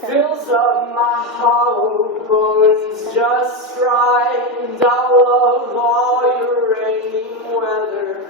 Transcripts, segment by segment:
fills up my hollow bones just right, and I love all your rainy weather.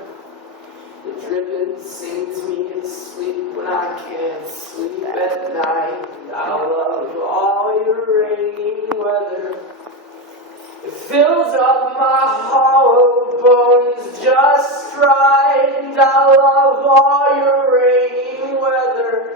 The dripping sings me to sleep when I can't sleep at night, and I love all your rainy weather. It fills up my hollow bones just right, and I love all your rainy weather.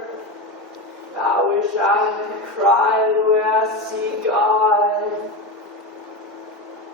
I wish I could cry the way I see God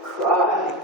cry.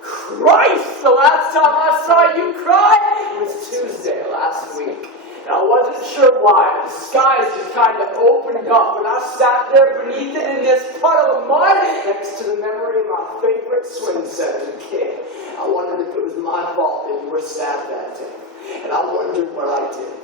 Christ, the last time I saw you cry was Tuesday last week. And I wasn't sure why. The skies just kind of opened up, and I sat there beneath it in this puddle of mud next to the memory of my favorite swing set as a kid. I wondered if it was my fault that you were sad that day. And I wondered what I did.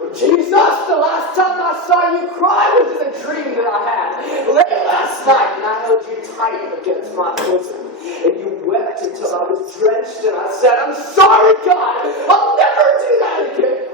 Well, Jesus, the last time I saw you cry was in a dream that I had late last night, and I held you tight against my bosom. And you wept until I was drenched, and I said, I'm sorry, God, I'll never do that again.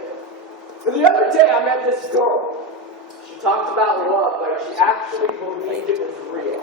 And the other day I met this girl. She talked about love like she actually believed it was real.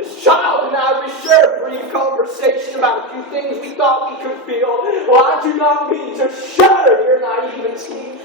As a child and I, we shared a brief conversation about a few things we thought we could feel. Well, I do not mean to shatter your naivety.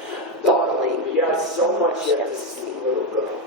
Darling, but you have so much yet to see, little girl.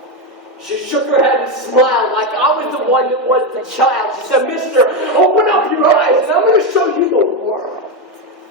She shook her head and smiled like I was the one that was the child. She said, Mister, open up your eyes and I'm going to show you the world.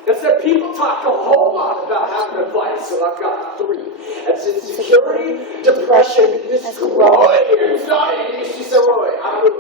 I said, people talk a whole lot about having a vice, so I've got 3. That's insecurity, depression, this growing anxiety. She said, wait, I would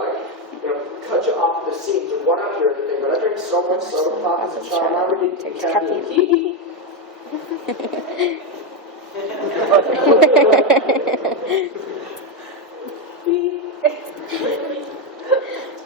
cut you off the seams of what I'm hearing today, but I drink so much soda pop as a child, I already take caffeine.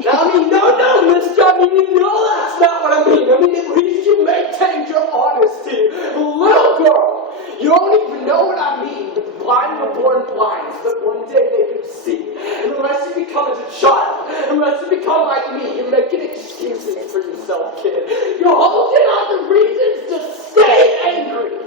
Now, no, mister, you know that's not what I mean. At least you maintained your honesty. Little girl, you don't even know what I mean, but the blind were born blind, so that one day they could see. And unless you become as a child, unless you become like me, you're making excuses for yourself, kid. You're holding on to reasons to stay angry.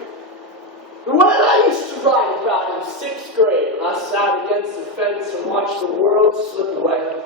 What did I used to write about in 6th grade when I sat against the fence and watched the world slip away?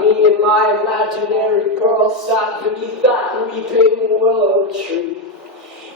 Me and my imaginary girl sat beneath that weeping willow tree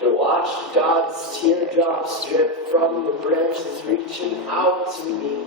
and watched God's teardrops drip from the branches reaching out to me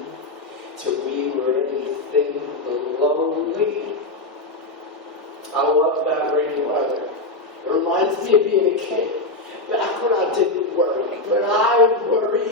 till we were anything but lonely. I love that rainy weather. It reminds me of being a kid. Back when I didn't worry, but I worry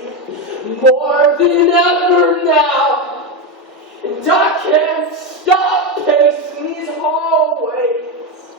more than ever now. And I can't stop pacing these hallways.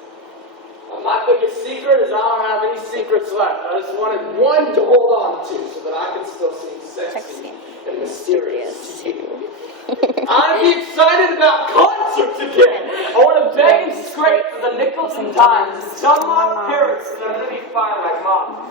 My biggest secret is I don't have any secrets left. I just wanted one to hold on to so that I can still seem sexy and mysterious to you. I'd be excited about concerts again. I want to beg and scrape for the nickels and dimes and tell my parents that I'm going to be fine like Mom.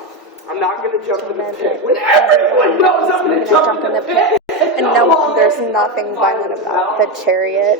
I'm not going to jump in the pit. When everyone knows I'm going to jump in the pit. And no, there's nothing violent about the chariot.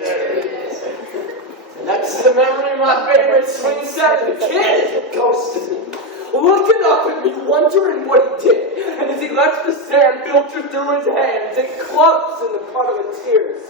Next to the memory of my favorite swing set as a kid is a ghost of me. Looking up at me, wondering what he did. And as he lets the sand filter through his hands, it clumps in the puddle of tears.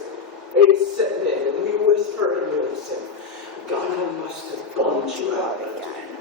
He's sitting in, and we whisper in unison, God, I must have bummed you out again.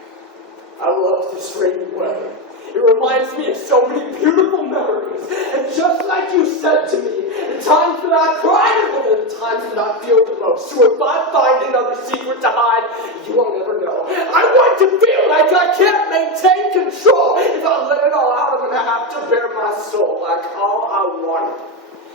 I love this rainy weather. It reminds me of so many beautiful memories. And just like you said to me, the times that I cry are the times that I feel the most. So if I find another secret to hide, you won't ever know. I want to feel like I can't maintain control. If I let it all out, I'm going to have to bare my soul. Like all I wanted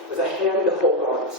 was a hand to hold on to.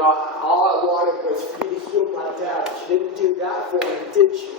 All I wanted was for you to heal my dad. You didn't do that for me, did you?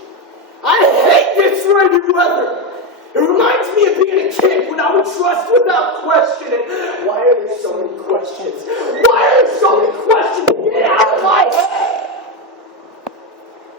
I hate this rainy weather. It reminds me of being a kid when I would trust without questioning. Why are there so many questions? Why are there so many questions? Get out of my head!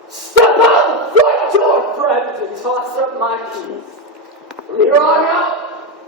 Step out the front door, friend, and toss up my keys. From here on out,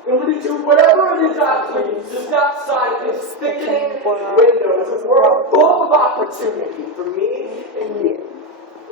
I'm going to do whatever it is I please, just outside this thickening windows of world full of opportunity for me and you.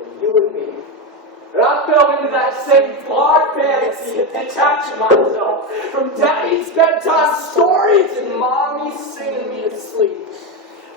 And you and me. And I fell into that same flawed fantasy of detaching myself from daddy's bedtime stories and mommy's singing me to sleep.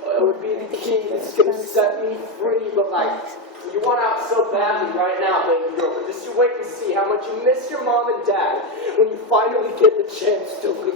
It would be the key that's gonna set me free, but like, you want out so badly right now, baby girl, but just you wait and see how much you miss your mom and dad when you finally get the chance to leave.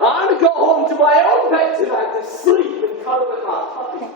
I'm gonna go home to my own bed tonight to sleep and cuddle with my puppy.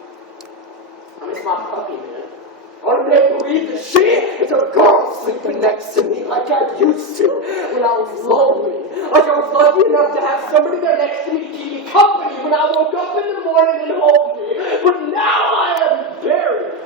I miss my puppy, man. I want to make believe that she is a girl sleeping next to me like I used to when I was lonely. Like I was lucky enough to have somebody there next to me to keep me company when I woke up in the morning and hold me. But now I am buried.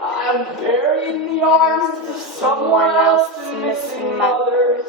I am buried in the arms of someone else's missing mothers.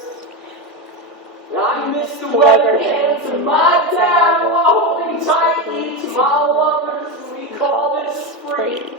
And I miss the weathered hands of my dad while holding tightly to my lovers when we call this free.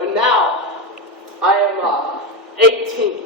And now, I am 18.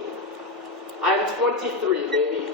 I am 23, baby.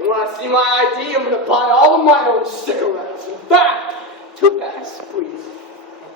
And when I see my ID, I'm going to buy all of my own cigarettes. In fact, 2 packs, please.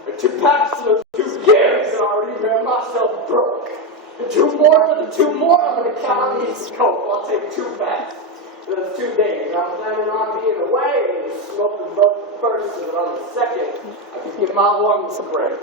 Or 2 packs for those 2 years that I already made myself broke. And 2 more for the 2 more I'm going to count on me some coke. I'll take 2 packs for those 2 days. I'm planning on being away and smoking both the first so that on the second, I can give my lungs a break.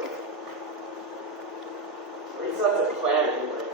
At least that's a plan anyway.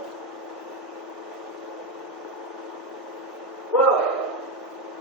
Well,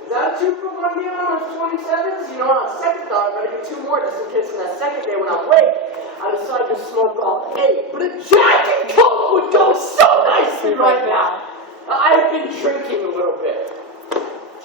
is that a 2 for 1 deal on those 27s? You know, on second thought, I'm going to get 2 more just in case on that second day when I'm awake, I decide to smoke all 8. But a Jack and Coke would go so nicely right now. I have been drinking a little bit.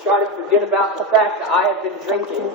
Try to forget about the fact that I have been drinking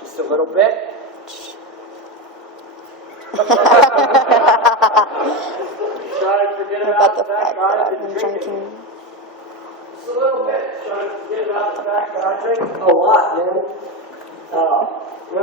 just a little bit. Try to forget about the fact that I've been drinking. Just a little bit. Try to forget about the fact that I drink a lot, man. I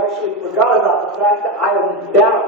actually forgot about the fact that I am down.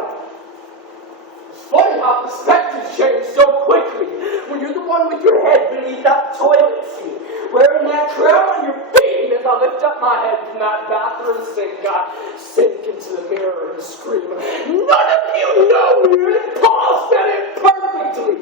It's funny how perspective change so quickly when you're the one with your head beneath that toilet seat, wearing that crown on your feet. And as I lift up my head from that bathroom sink, I sink into the mirror and scream, "None of you know me!" And Paul said it perfectly.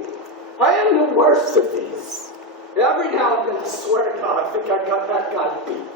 I am the worst of these. Every now and then, I swear to God, I think I got that guy beat.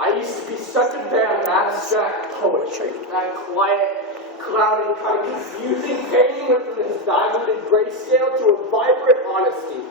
I used to be such a fan of abstract poetry, that quiet, clouded, kind of confusing painting went from this diamonded grayscale to a vibrant honesty.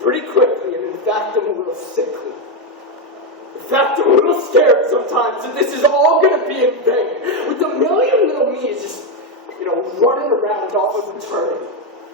Pretty quickly, and in fact, I'm a little sickly. In fact, I'm a little scared sometimes that this is all going to be in vain. With a million little me's just, running around all of eternity.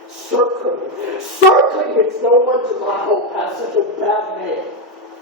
Circling makes no wonder my hope has such a bad name.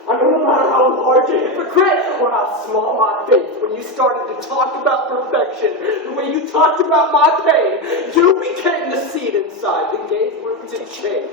I know no matter how large a hypocrite or how small my faith, when you started to talk about perfection, the way you talked about my pain, you became the seed inside that gave root to change.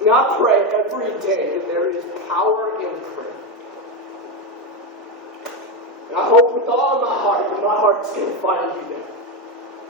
And I pray every day that there is power in prayer. And I hope with all my heart that my heart's going to find you there.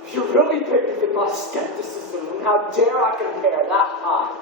If you're really bigger than my skepticism, then how dare I compare that high?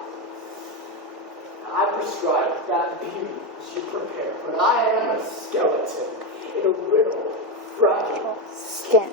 I prescribe that beauty as you prepare, but I am a skeleton in a little fragile skin.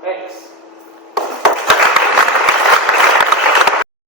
Thanks.